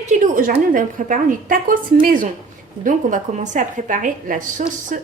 les petits loups, aujourd'hui nous allons préparer du tacos maison. Donc on va commencer à préparer la sauce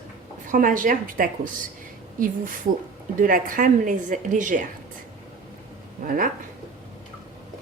fromagère du tacos. Il vous faut de la crème légère. Voilà,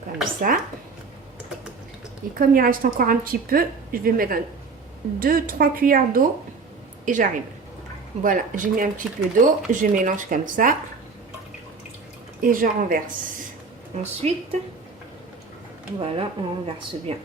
comme ça. Et comme il reste encore un petit peu, je vais mettre 2-3 cuillères d'eau et j'arrive. Voilà, j'ai mis un petit peu d'eau, je mélange comme ça et je renverse. Ensuite, voilà, on renverse bien.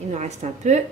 Il nous reste un peu.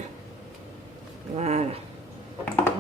Voilà.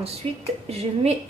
Ensuite, je mets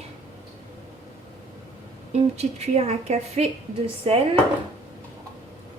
une petite cuillère à café de sel,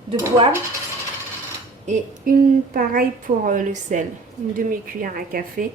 de poivre et une pareille pour le sel. Une demi-cuillère à café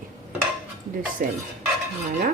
de sel. Voilà.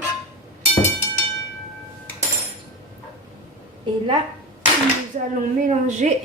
Et là, nous allons mélanger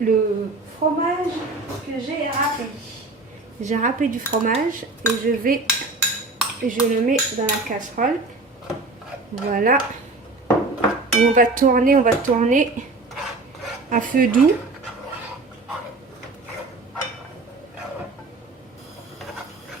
le fromage que j'ai râpé. J'ai râpé du fromage et je le mets dans la casserole. Voilà. Et on va tourner à feu doux.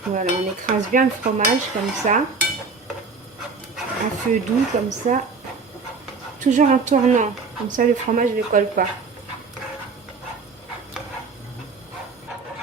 Voilà, on écrase bien le fromage comme ça. À feu doux comme ça. Toujours en tournant. Comme ça le fromage ne colle pas.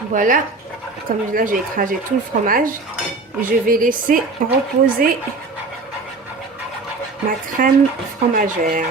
Voilà. Comme là j'ai écrasé tout le fromage. Je vais laisser reposer ma crème fromagère.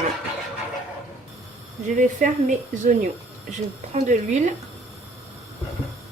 Je vais faire mes oignons. Je prends de l'huile.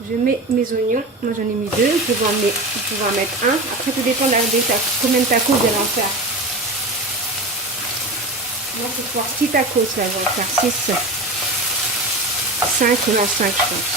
Je mets mes oignons. Moi j'en ai mis 2. Je vais en mettre un. Après tout dépend de combien de tacos vous allez en faire. Moi c'est pour 6 tacos là. Je vais en faire 6. 5 non 5 je pense.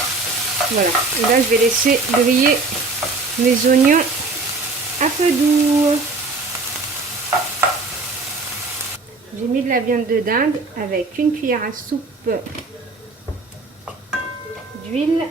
Voilà. Et là je vais laisser griller mes oignons à feu doux. J'ai mis de la viande de dinde avec une cuillère à soupe d'huile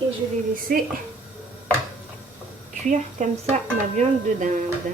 et je vais laisser cuire comme ça ma viande de dinde.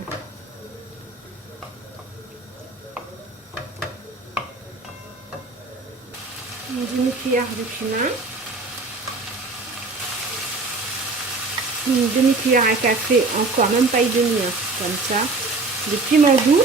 Une demi-cuillère de cumin, une demi-cuillère à café, encore même pas une demi, hein, comme ça, de piment doux.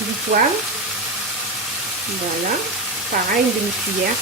Du poivre, voilà, pareil, une demi-cuillère.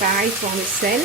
Pareil pour le sel.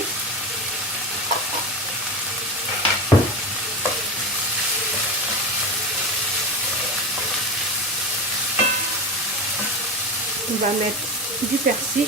On va mettre du persil.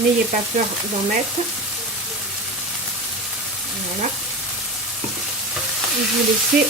N'ayez pas peur d'en mettre. Voilà. Et vous laissez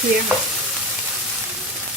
cuire.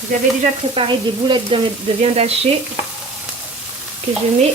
Vous avez déjà préparé des boulettes de viande hachée que je mets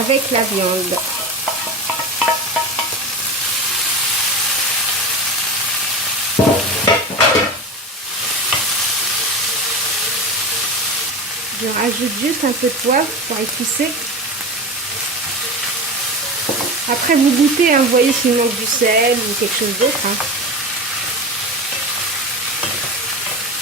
avec la viande. Je rajoute juste un peu de poivre pour épicer. Après vous goûtez, hein, vous voyez s'il manque du sel ou quelque chose d'autre. Hein.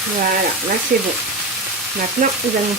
Voilà, là c'est bon. Maintenant, nous allons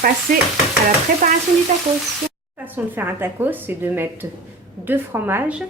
passer à la préparation du tacos. La façon de faire un tacos, c'est de mettre 2 fromages.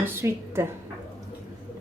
Ensuite,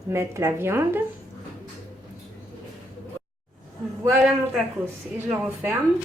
mettre la viande. Voilà mon tacos. Et je le referme.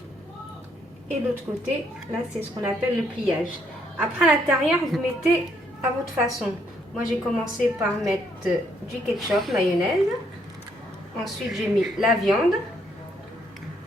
Et de l'autre côté, là c'est ce qu'on appelle le pliage. Après à l'intérieur, vous mettez à votre façon. Moi j'ai commencé par mettre du ketchup, mayonnaise. Ensuite, j'ai mis la viande.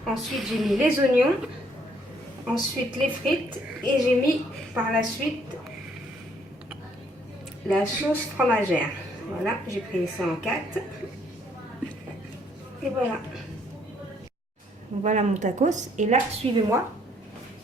Ensuite, j'ai mis les oignons. Ensuite, les frites. Et j'ai mis par la suite la sauce fromagère. Voilà, j'ai pris ça en 4. Et voilà. Voilà mon tacos. Et là, suivez-moi.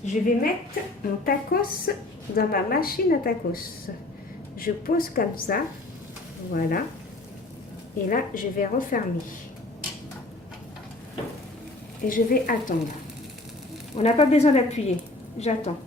Je vais mettre mon tacos dans ma machine à tacos. Je pose comme ça. Voilà. Et là, je vais refermer. et je vais attendre. On n'a pas besoin d'appuyer. J'attends.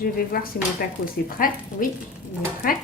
Je vais voir si mon tacos est prêt. Oui, il est prêt.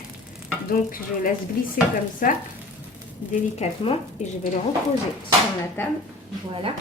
Donc, je laisse glisser comme ça, délicatement, et je vais le reposer sur la table. Voilà.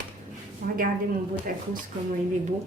Regardez mon beau tacos, comment il est beau.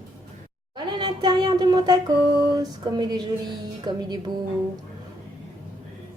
Voilà l'intérieur de mon tacos, comme il est joli, comme il est beau.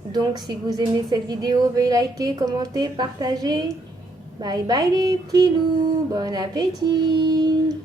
Donc, si vous aimez cette vidéo, veuillez liker, commenter, partager. Bye bye les petits loups, bon appétit!